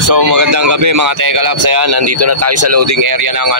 So magandang gabi mga Teka Labs. Ayan, nandito na tayo sa loading area ng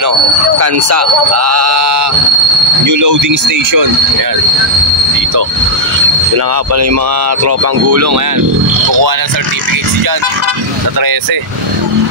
Tansa, new loading station. Ayan, dito. Ito na nga pala yung mga tropang gulong. Ayan, kukuha ng certificates dyan sa 13.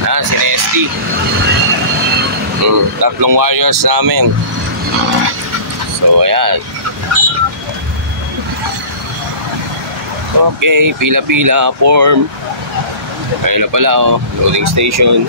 Ayan, si Nesty. Tatlong warriors namin. So ayan. Okay, pila-pila, form. Kaya na pala, loading station.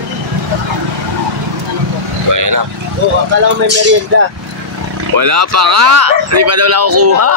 Kaya na. Oh, akala ko may merienda. Wala pa nga! Hindi pa daw nakukuha.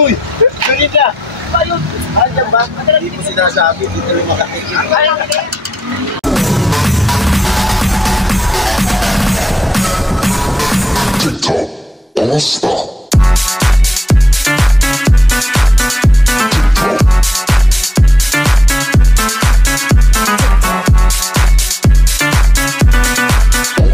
Uy! Merienda! Ayun! Andiyan ba? Hindi mo sinasabi, dito rin makatikin. TikTok All-Star.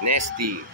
Nesty.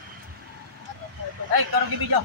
Ay, karong video.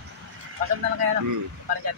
Pasok na lang kaya na. Para dyan.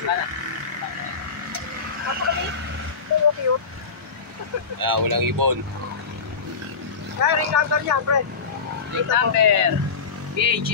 Sana. Cute. Ayan, walang ibon. Kaya ring number niya, friend. Ring number. BAJ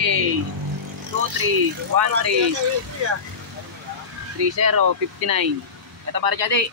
23133059. Ito para dyan.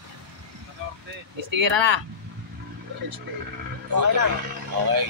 Istikira na. Okay lang. Okay.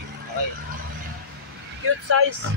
Cute size.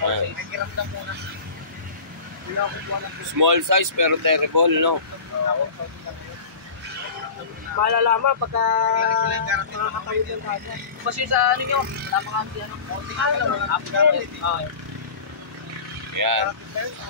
Ayan. Nagiramdam muna. Small size pero terrible, no? Malalaman pagka makakatayo ng kanya. Kasi sa ano nyo, napakami ano. Ayan.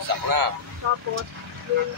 Sak na. Tapos, yung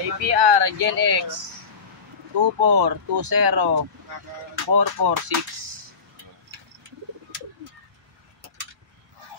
APR Gen X 2420446.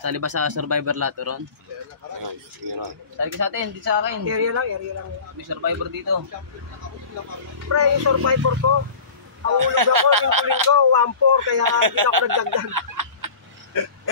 Sali ba sa Survivor lahat ron? Ayan, sige na. Sali ka sa atin, di sa akin. area lang. May Survivor dito. Pre, yung survivor ko, ahulog ako, yung kuling ko, 1-4, kaya hindi ako nagdagdag.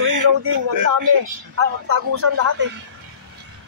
Yung loading, ang dami. Tagusan lahat eh.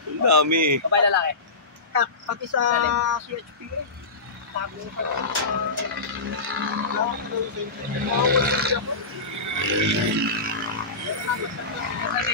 Ang dami. Babae lalaki. Pati sa CHP eh. Tagusan.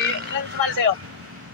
Ilan sumali sa'yo?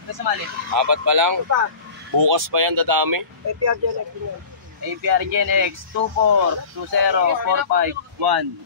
Ilan sumali? 4 pa lang. Ito pa, Bukas pa yan, dadami. APR Gen X din yan. APR Gen X 2420451.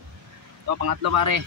Ito, pangatlo pare.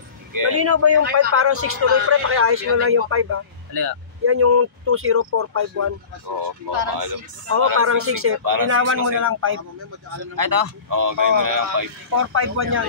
Sige. Malinaw ba yung 5? Parang 6 tuloy pre, pakiayos mo lang yung 5 ha. Halika. Yan yung 20451. Oo, paano? Oo, parang 6 eh. Parang Inawan 6 mo kasi. na lang 5. Ay, ito. Oo, gawin mo na lang 5. 451 yan.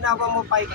Inawan mo 5.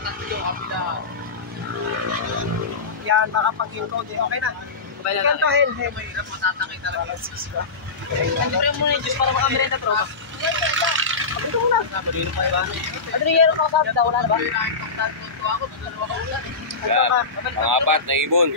Yan, baka pag-encode eh. Okay na. Babae lalaki. Kantahin. Andito mo na yung juice para makamerenda tropa. Andito mo na. Adriero ka ba? Wala na ba? Yan, mga 4 na ibon.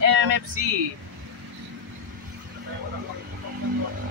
MFC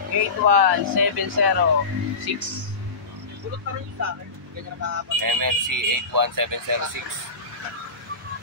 81706. MFC 81706.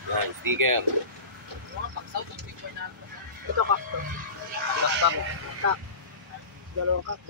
Yan, sticker. Ito ka. Kak. Dalawang kak.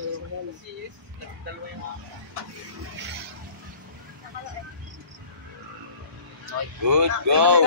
Good, go.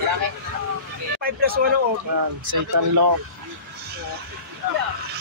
Kailangan, 5 plus 1 ang OB. Satan Lock.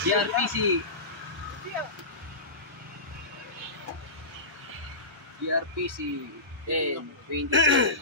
DRPC DRPC 10 22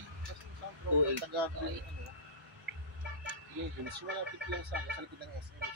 28.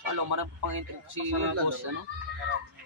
Alam, marami pang interview si boss, ano?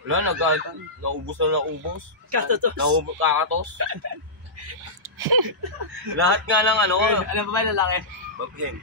Wala, naubos na naubos. Katotos. Kakatos. Lahat nga ng ano ba lalaki? Bagheng.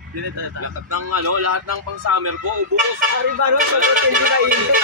Lahat ng lahat ng pang summer ko, ubos. Ari ba no, sagot hindi na init.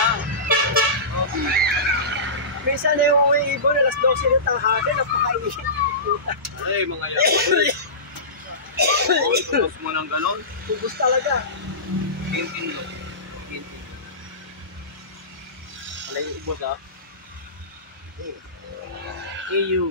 Minsan na yung ibon, alas 12 na tanghali, napakainit. Ay, mga yan. Ubus mo ng ganon. Ubus talaga. Tintin lo. Tintin. Wala yung ubos ah. AU.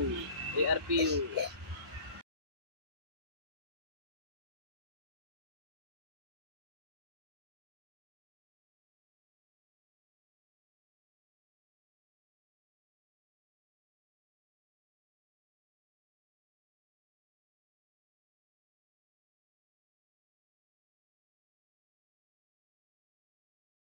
ARPU.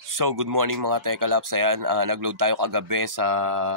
So, good morning mga Tekalaps. Ayan, nag-load tayo kagabi sa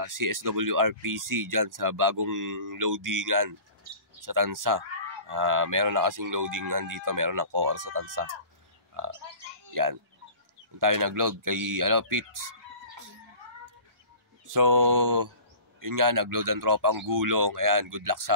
CSWRPC dyan sa bagong loadingan sa Tansa. Meron na kasing loadingan dito, meron na core sa Tansa. Yan. Tayo nag-load kay Pits. So, yun nga, nag-load ang tropang gulong. Ayan, good luck sa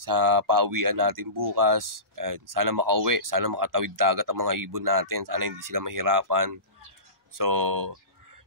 sa pauwian natin bukas. And sana makauwi, sana makatawid dagat ang mga ibon natin, sana hindi sila mahirapan. So,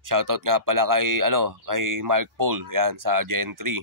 shoutout nga pala kay kay Mark Paul, yan sa Gen 3.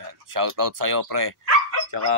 Yan, shoutout sa iyo, pre. Tsaka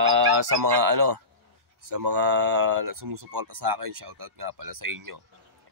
sa mga sa mga sumusuporta sa akin, shoutout nga pala sa inyo.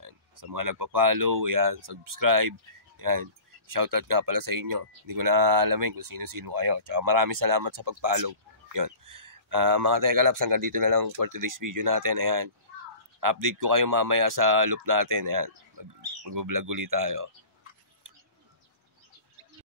Yan, sa mga nagpa-follow, yan, subscribe. Yan, shoutout nga pala sa inyo. Hindi ko na alamin kung sino-sino kayo. Tsaka maraming salamat sa pag-follow. Yan. Mga Tekalaps, hanggang dito na lang for today's video natin. Ayan. Update ko kayo mamaya sa loop natin. Ayan. Mag-vlog ulit tayo.